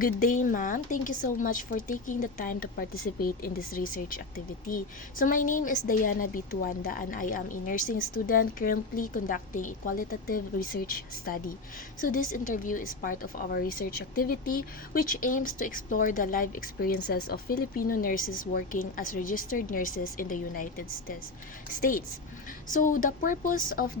Good day, ma'am. Thank you so much for taking the time to participate in this research activity. So my name is Diana Bituanda and I am a nursing student currently conducting a qualitative research study. So this interview is part of our research activity which aims to explore the life experiences of Filipino nurses working as registered nurses in the United States. So the purpose of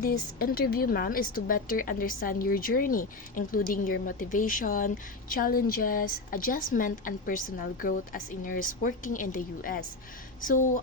this interview, ma'am, is to better understand your journey, including your motivation, challenges, adjustment, and personal growth as a nurse working in the US. So,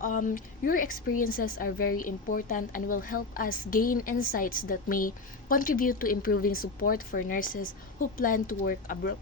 your experiences are very important and will help us gain insights that may contribute to improving support for nurses who plan to work abroad.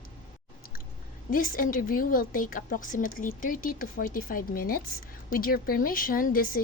This interview will take approximately 30 to 45 minutes. With your permission, this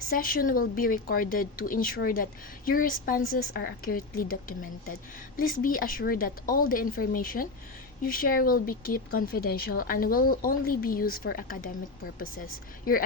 session will be recorded to ensure that your responses are accurately documented. Please be assured that all the information you share will be kept confidential and will only be used for academic purposes. Your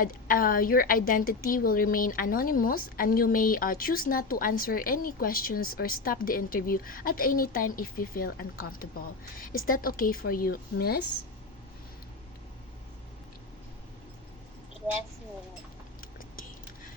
identity will remain anonymous and you may choose not to answer any questions or stop the interview at any time if you feel uncomfortable. Is that okay for you, miss? Yes, ma'am.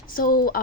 So,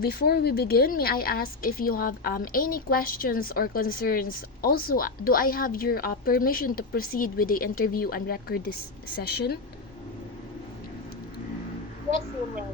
before we begin, may I ask if you have any questions or concerns? Also, do I have your permission to proceed with the interview and record this session? Yes, you may.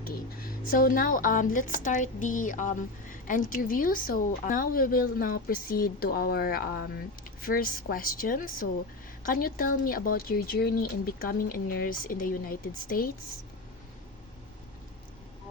Okay. So now let's start the interview. So now we will now proceed to our first question. So can you tell me about your journey in becoming a nurse in the United States?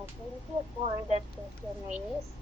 Thank you for that question, Miss.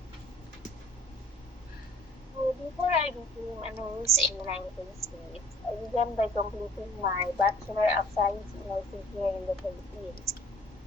So before I became a nurse in the United States, I began by completing my Bachelor of Science in nursing here in the Philippines.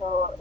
So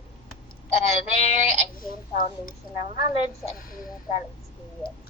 there, I gained foundational knowledge and clinical experience.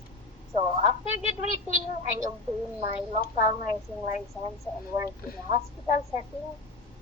So after graduating, I obtained my local nursing license and worked in a hospital setting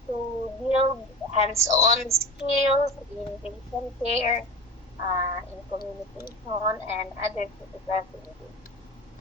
to build hands-on skills in patient care, in communication, and other critical activities.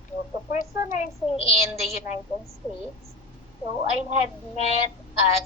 So to pursue nursing in the United States, so I had met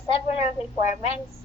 several requirements.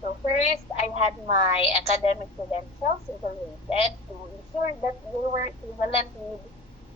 So first, I had my academic credentials evaluated to ensure that they were equivalent with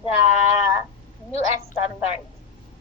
the U.S. standards.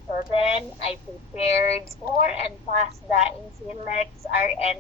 So then I prepared for and passed the NCLEX RN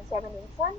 examination,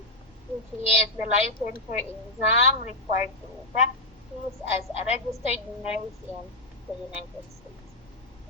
which is the licensure exam required to practice as a registered nurse in the United States.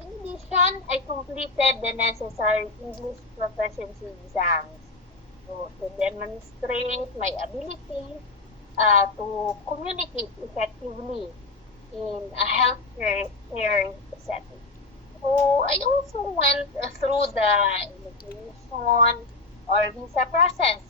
In addition, I completed the necessary English proficiency exams to demonstrate my ability to communicate effectively in a healthcare care setting. So I also went through the immigration or visa process,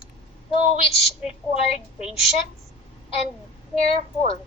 so which required patience and careful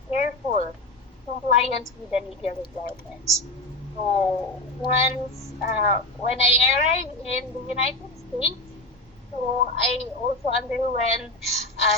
compliance with the legal requirements. So when I arrived in the United States, so I also underwent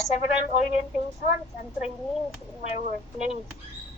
several orientations and trainings in my workplace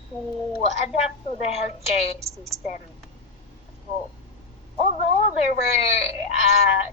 to adapt to the healthcare system. So although there were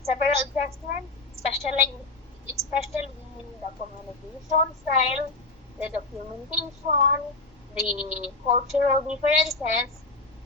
several adjustments, especially in the communication style, the documentation, the cultural differences,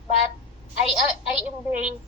but I embrace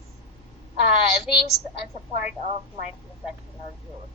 this as a part of my professional growth.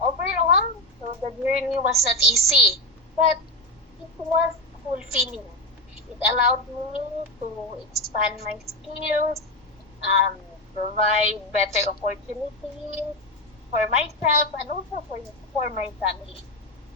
Overall, so the journey was not easy, but it was fulfilling. It allowed me to expand my skills, um, provide better opportunities for myself and also for my family.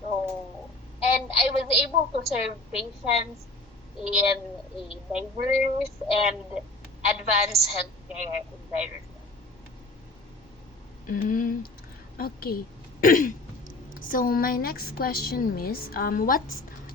So, and I was able to serve patients in a diverse and advanced healthcare environment. Mm, okay. So my next question, miss, what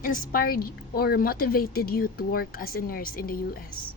inspired or motivated you to work as a nurse in the US?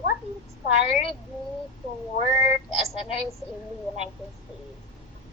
What inspired me to work as a nurse in the United States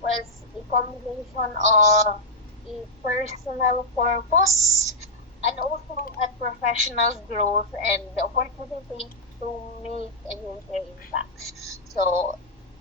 was a combination of a personal purpose and also at professional growth and the opportunity to make a greater impact. So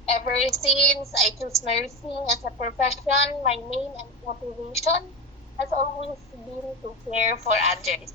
ever since I chose nursing as a profession, my main motivation has always been to care for others.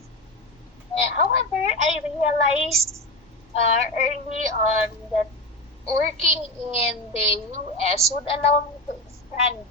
However, I realized early on that working in the US would allow me to expand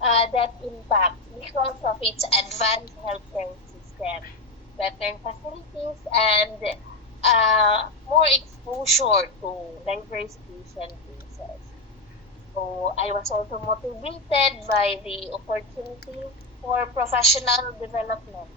that impact because of its advanced healthcare system, better facilities, and more exposure to diverse patient cases. So I was also motivated by the opportunity for professional development.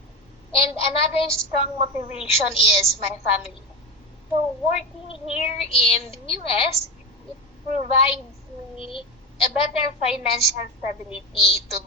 And another strong motivation is my family. So working here in the US, it provides me a better financial stability to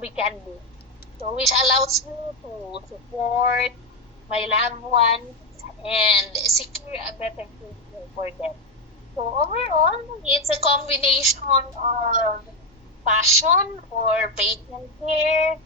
be candid. So which allows me to support my loved ones and secure a better future for them. So overall, it's a combination of passion for patient care,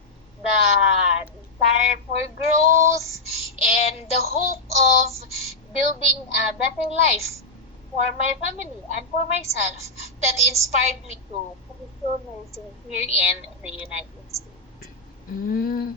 the desire for growth, and the hope of building a better life for my family and for myself that inspired me to pursue nursing here in the United States. Mm.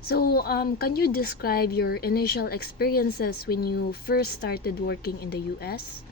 So, can you describe your initial experiences when you first started working in the US?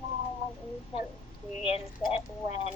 My initial experiences when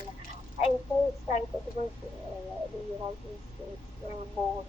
I first started working in the United States were both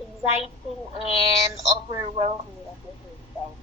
exciting and overwhelming at the same time.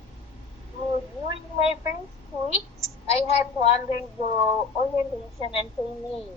So during my first weeks, I had to undergo orientation and training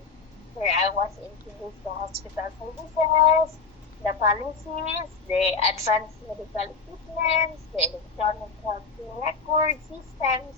where I was introduced to hospital services, the policies, the advanced medical equipment, the electronic healthcare record systems,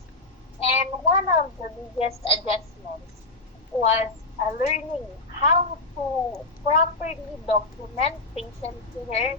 and one of the biggest adjustments was learning how to properly document patient care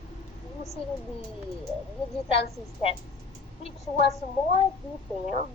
using the digital systems, which was more detailed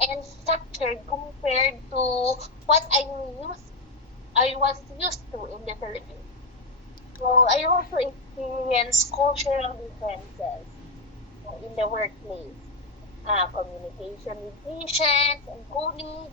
and structured compared to what I was used to in the Philippines. So I also experienced cultural differences in the workplace. Communication with patients and colleagues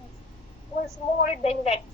was more direct,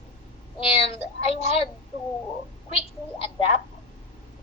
and I had to quickly adapt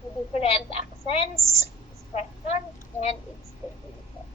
to different accents, expressions, and expectations.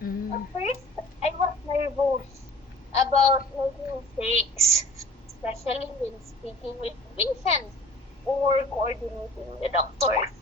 At Mm. first, I was nervous about making mistakes, especially when speaking with patients or coordinating the doctors.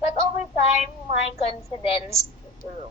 But over time, my confidence grew.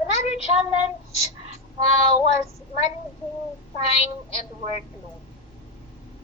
Another challenge was managing time and workload.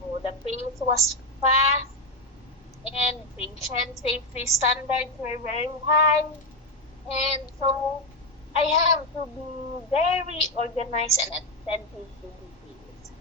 So the pace was fast and patient safety standards were very high. And so I have to be very organized and attentive to details.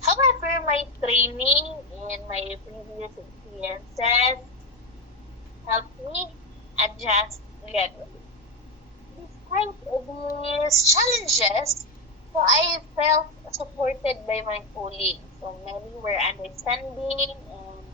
However, my training and my previous experiences helped me adjust gradually. Despite these challenges, so I felt supported by my colleagues. So many were understanding and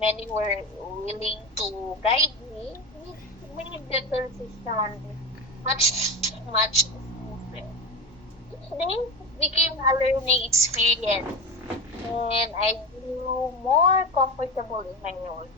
many were willing to guide me, which made the transition much smoother. Each day became a learning experience and I grew more comfortable in my role.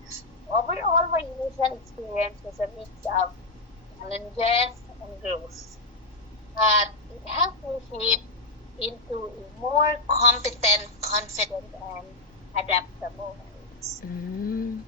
Overall, my initial experience was a mix of challenges and growth. It helped me shape into a more competent, confident, and adaptable nurse. Mm.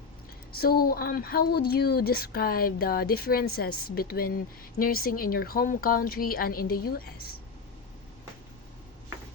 So, how would you describe the differences between nursing in your home country and in the US?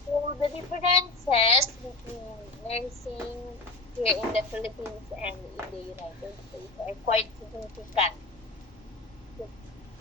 So the differences between nursing here in the Philippines and in the United States are quite significant,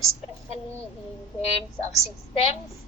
especially in terms of systems,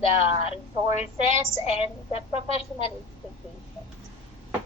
the resources, and the professional expectations.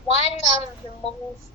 One of the most,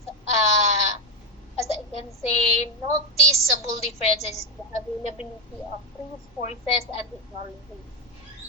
as I can say, noticeable differences is the availability of resources and technology.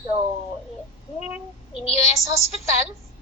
So here in US hospitals,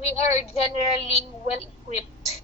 we are generally well equipped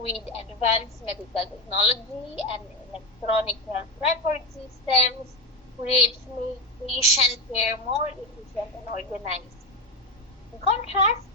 with advanced medical technology and electronic health record systems, which make patient care more efficient and organized. In contrast,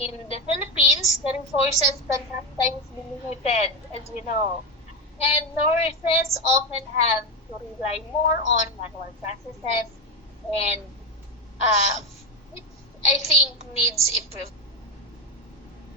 in the Philippines, the resources can sometimes be limited, as you know, and nurses often have to rely more on manual processes and uh, which I think needs improvement.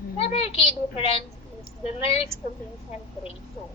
Mm. Another key difference is the nurse to patient ratio.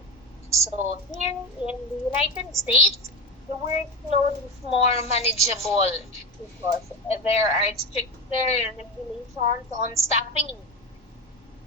So here in the United States, the workload is more manageable because there are stricter regulations on staffing.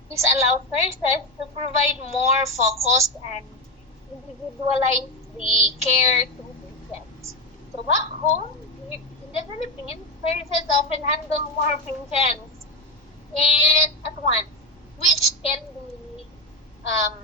This allows nurses to provide more focused and individualize the care to patients. So back home, here in the Philippines, nurses often handle more patients and at once, which can be um,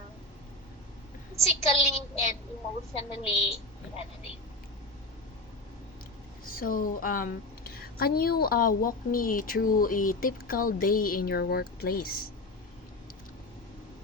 physically and emotionally demanding. So, can you walk me through a typical day in your workplace?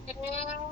Mm,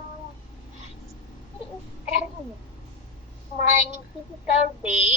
my typical day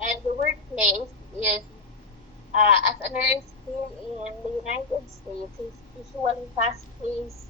in the workplace is as a nurse here in the United States is usually fast-paced.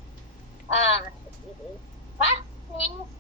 It is fast-paced,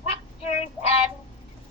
structured, and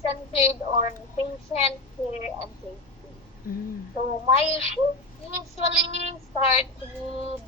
centered on patient care and safety. Mm. So my shift usually starts with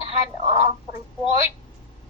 a hand-off report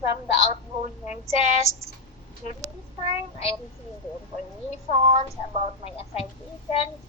from the outgoing nurses. During this time, I receive the information about my assigned patients,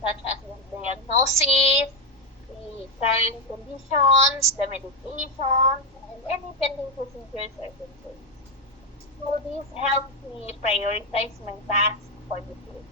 such as the diagnosis, the current conditions, the medications, and any pending procedures or concerns. So this helps me prioritize my tasks for the day.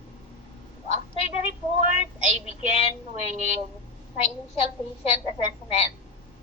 So after the report, I begin with my initial patient assessment.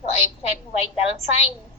So I check vital signs,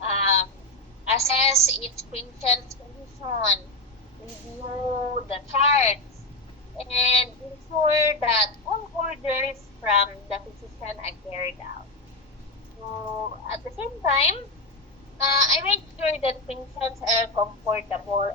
um, assess each patient's condition, review the charts, and ensure that all orders from the physician are carried out. So at the same time, I make sure that patients are comfortable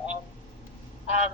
and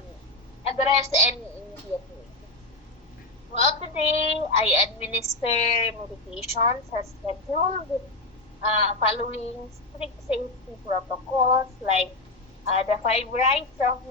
address any immediate needs. Throughout the day, I administer medications as scheduled, following strict safety protocols like the five rights of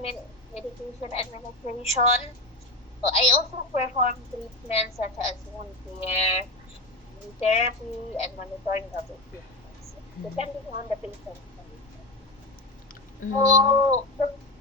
medication administration. So I also perform treatments such as wound care, therapy, and monitoring of equipment, depending on the patient's condition. Mm. So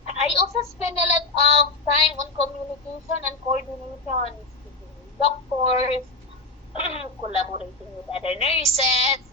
I also spend a lot of time on communication and coordination, speaking with doctors, collaborating with other nurses,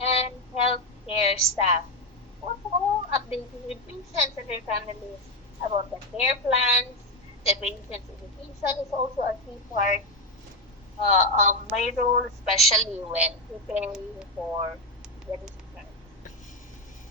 and healthcare staff. Also, updating with patients and their families about the care plans. The patient's education is also a key part of my role, especially when preparing for the discharge.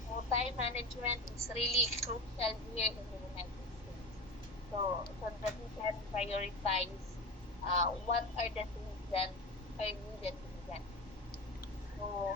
So time management is really crucial here in the United States. So that we can prioritize what are the things that are needed to be done. So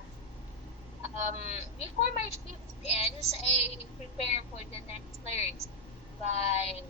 um, before my shift ends, I prepare for the next nurse by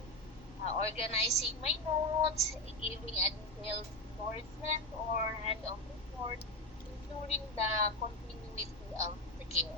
organizing my notes, giving a detailed endorsement or hand-off report, ensuring the continuity of the care.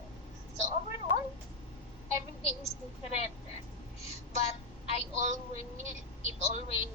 So overall, every day is different, but it always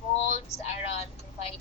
revolves around providing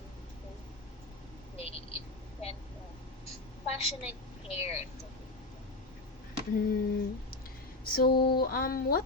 safe, efficient, and passionate care to patients. Mm. So, what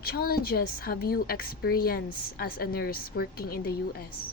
challenges have you experienced as a nurse working in the U.S.?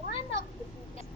One of the biggest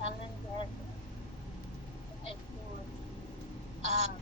challenges I could, um,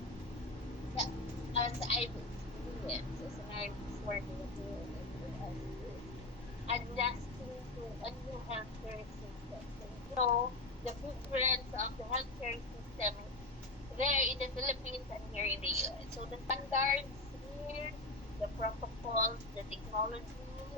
yeah, as I've experienced as a nurse working here in the US is adjusting to a new healthcare system. So, the difference of the healthcare system there in the Philippines and here in the US. So the standards here, the protocols, the technology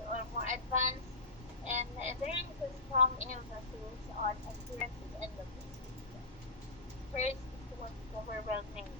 are more advanced, and there is a strong emphasis on accuracy and documentation. First, was overwhelming.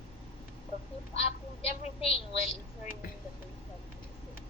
To keep up with everything while ensuring the patient is safe.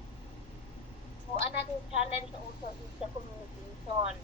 So another challenge also is the communication.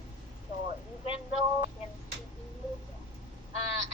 So even though you can speak English,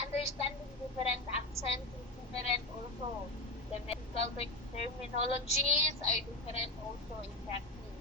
understanding different accents is different also. The medical terminologies are different also in practice.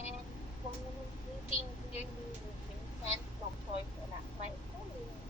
And communicating clearly with patients, doctors, and my colleagues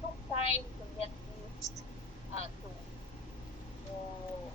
took time to get used to. So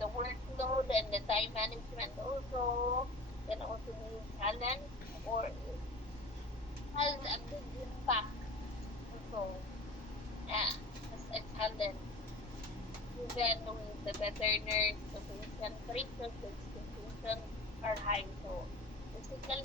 the workload and the time management also can also be a challenge or it has a big impact also as a challenge. Even with the better nurse to patient ratios, the expectations are high. So basically,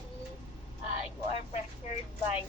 you are pressured by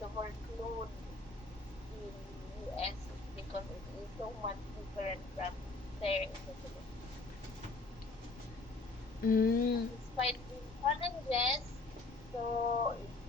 the workload in US because it is so much different from there in the Philippines. Mm. Despite these challenges, so each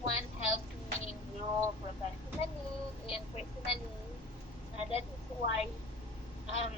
one helped me grow professionally and personally. That is why um,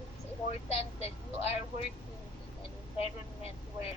it's important that you are working in an environment where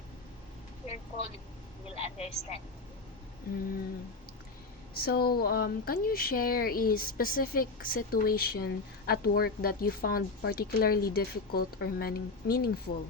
your colleagues will understand you. Mm. So, can you share a specific situation at work that you found particularly difficult or meaningful?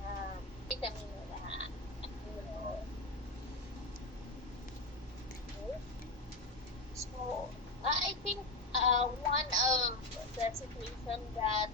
Mm, wait a minute. You know, okay. So I think one of the situation that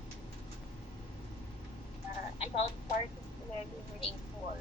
I found particularly meaningful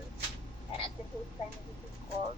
and at the same time difficult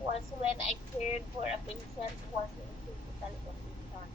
was when I cared for a patient who was in critical condition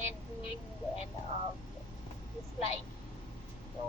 and during the end of his life. So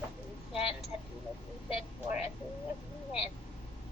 the patient had been admitted for a serious illness.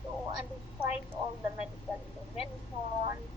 So and despite all the medical interventions,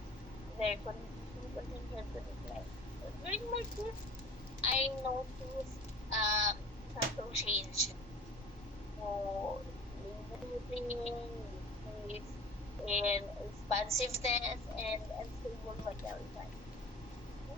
their condition continued to decline. So during my shift, I noticed subtle change. So breathing, decrease in responsiveness, and unstable vital signs.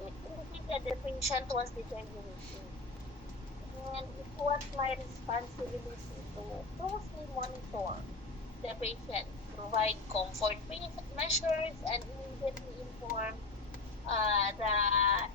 It indicated the patient was deteriorating. And it was my responsibility to closely monitor the patient, provide comfort measures, and immediately inform the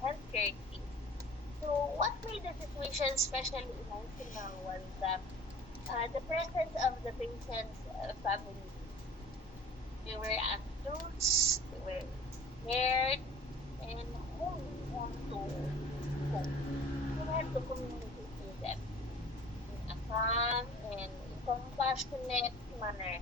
healthcare team. So, what made the situation especially emotional was the presence of the patient's family. They were anxious, they were scared, and holding on to hope. I had to communicate with them in a calm and compassionate manner,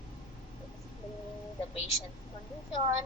explaining the patient's condition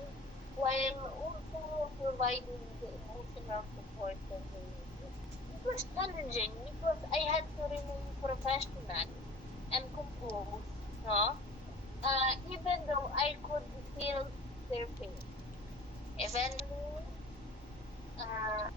while also providing the emotional support that they needed. It was challenging because I had to remain professional and composed, no? Even though I could feel their pain. Eventually, uh,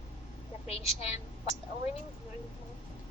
the patient passed away during my shift,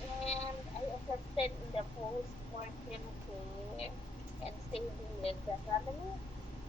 and I assisted in the post-mortem care and stayed with the family,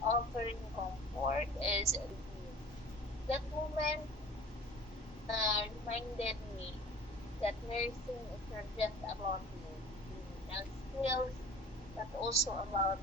offering comfort as relief. That moment reminded me that nursing is not just about the clinical skills, but also about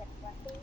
empathy,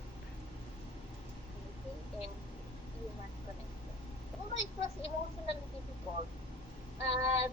empathy, and human connection. Although it was emotionally difficult,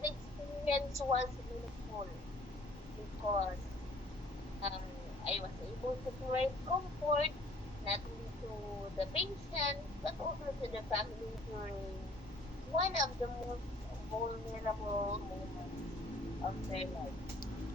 the experience was meaningful because um, I was able to provide comfort not only to the patient but also to the family during one of the most vulnerable moments of their life.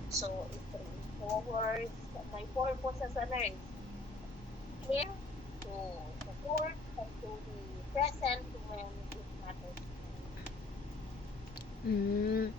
So it reinforces my purpose as a nurse, care, to support, and to be present when it matters most. Mm.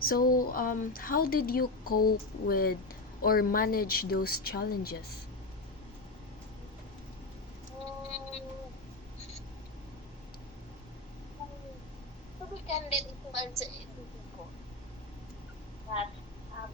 So, how did you cope with or manage those challenges? Mm, to be candid, it was difficult. But um,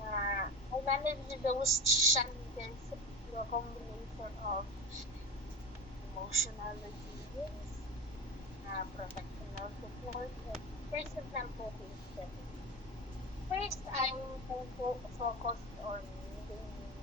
I manage those challenges through a combination of emotional resilience, professional support, and personal coping strategies. First, I'm focused on maintaining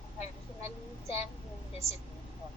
professionalism in the situation.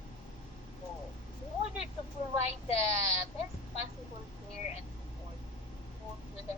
So, in order to provide the best possible care and support both to the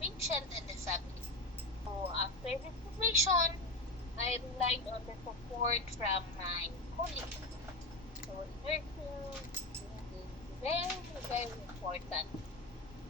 patient and the family. So, after the situation, I relied on the support from my colleagues. So, nursing is very, very important.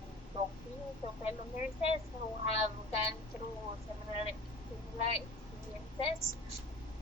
And talking to fellow nurses who have gone through similar experiences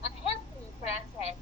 helped me process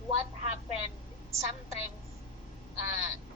what happened. Sometimes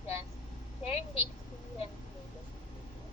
just sharing the experience with the situation.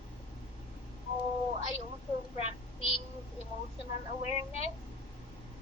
So I also practice emotional awareness.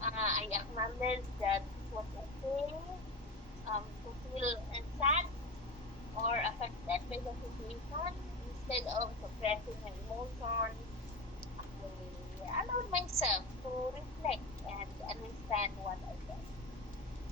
I acknowledge that it was okay to feel sad or affected by the situation. Instead of suppressing my emotions, I allowed myself to reflect and understand what I felt.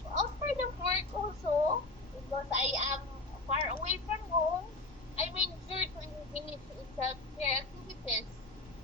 Outside of work also, because I am far away from home, I made sure to engage in self-care activities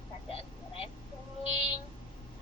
such as resting.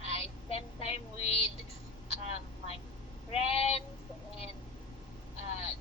I spend time with my friends and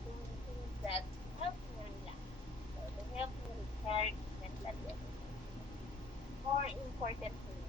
doing things that help me relax. So they help me recharge mentally and emotionally. More importantly,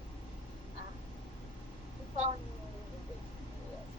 um, we found meaning in the experience.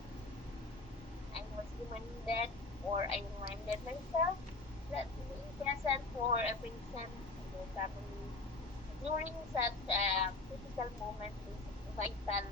I was reminded or I reminded myself that being present for a patient and their family during such a critical moment is a vital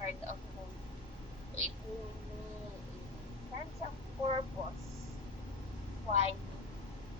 part of life. So it gave me a sense of purpose why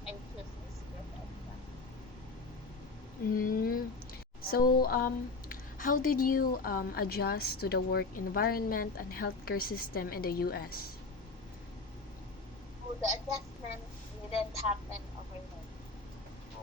I choose this profession. Mm. So, how did you adjust to the work environment and healthcare system in the US? So the adjustment didn't happen overnight. So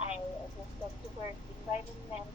I adjusted to work environment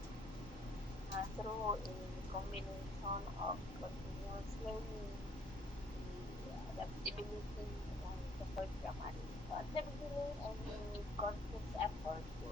through a combination of continuous learning, the adaptability, and support from others. So at the beginning, I made conscious effort to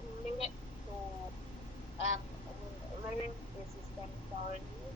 learn the system thoroughly.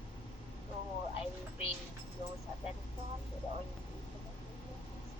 So I paid close attention to the orientation of patients,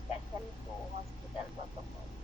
especially to hospital protocols.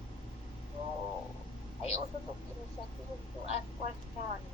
So I also took initiative to ask questions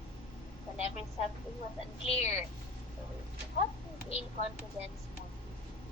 whenever something was unclear. So it helped me gain confidence more quickly.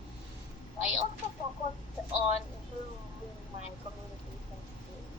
I also focused on improving my communication skills.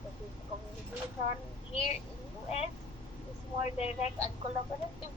So since communication here in US is more direct and collaborative,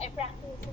I practice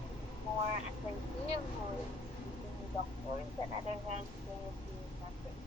more assertive with speaking with doctors and other healthcare team members.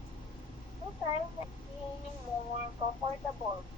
Over time, I became more comfortable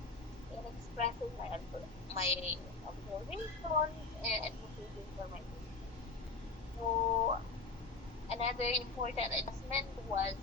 in expressing my observations and advocating for my patients. So another important adjustment was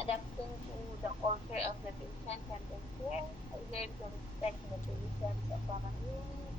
adapting to the culture of the patient-centered care. I learned to respect the patient's autonomy,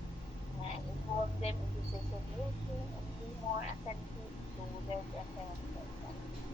involve them in decision making, and be more attentive to their preferences and needs.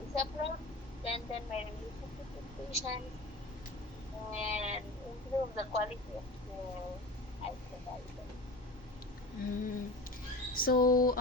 This approach strengthened my relationship with patients and improve the quality of care I provided. Mm. So,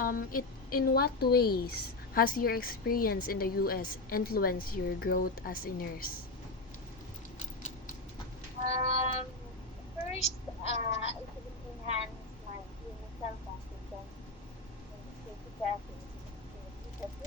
in what ways has your experience in the US influenced your growth as a nurse? Um, First, it will enhance my clinical competence in critical cases because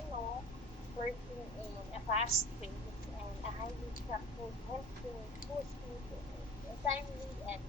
working in a fast-paced and a highly structured healthcare push me to make a timely and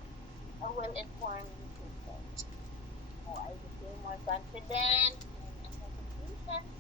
a well-informed decisions. So I became more confident in assessing patients,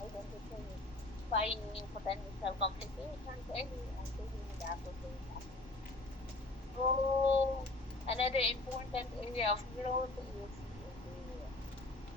identifying potential complications early, and taking the appropriate action. So another important area of growth is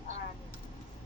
um,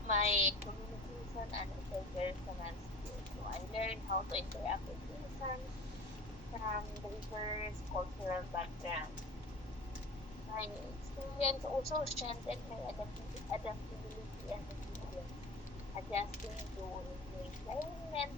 my communication and interpersonal skills. So I learned how to interact with patients, from diverse cultural backgrounds. My experience also strengthened my adaptability and resilience, adjusting to new environment,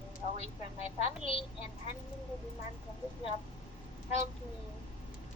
being away from my family, and handling the demands of the job helped me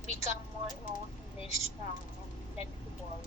become more emotionally strong and flexible.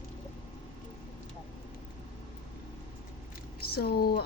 So,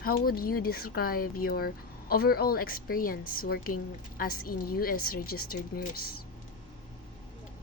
how would you describe your overall experience working as in US registered nurse?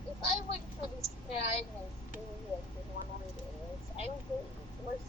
If I were to describe my experience in one of the areas, I would say it was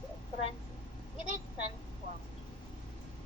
it is transforming.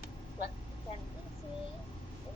It wasn't easy.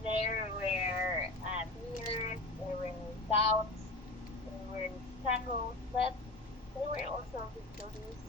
There were fears, there were doubts, there were struggles, but there were also victories.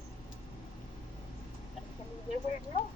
Actually, there were no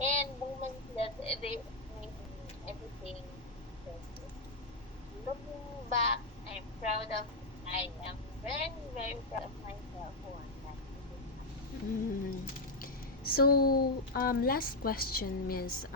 and moments that they made me everything perfect. Looking back, I'm proud of. I am very, very proud of myself for that. Mm. So, last question, Miss.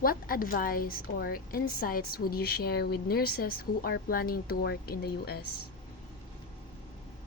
What advice or insights would you share with nurses who are planning to work in the US?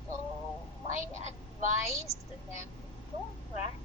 So my advice to them is don't rush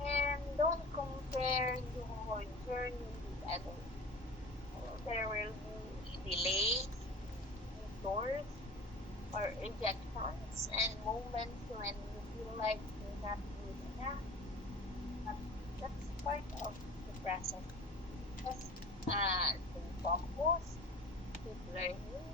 and don't compare your journey with others. There will be delays, detours, or rejections, and moments when you feel like you're not good enough. But that's part of the process. Just stay focused, keep learning,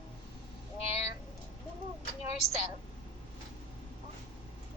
and believe in yourself.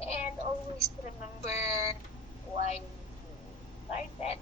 And always remember why you started,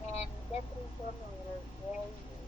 and that reason will carry you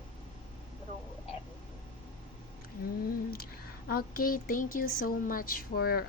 through everything. Mm. Okay, thank you so much for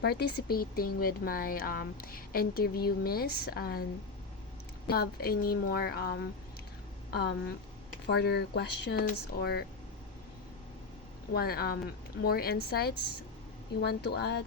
participating with my interview, Miss. And have any more um further questions or one more insights you want to add?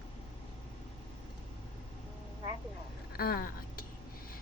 Nothing else. Okay.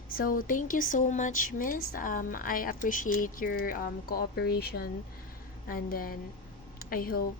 So thank you so much, Miss. I appreciate your cooperation, and then I hope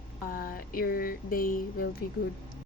your day will be good.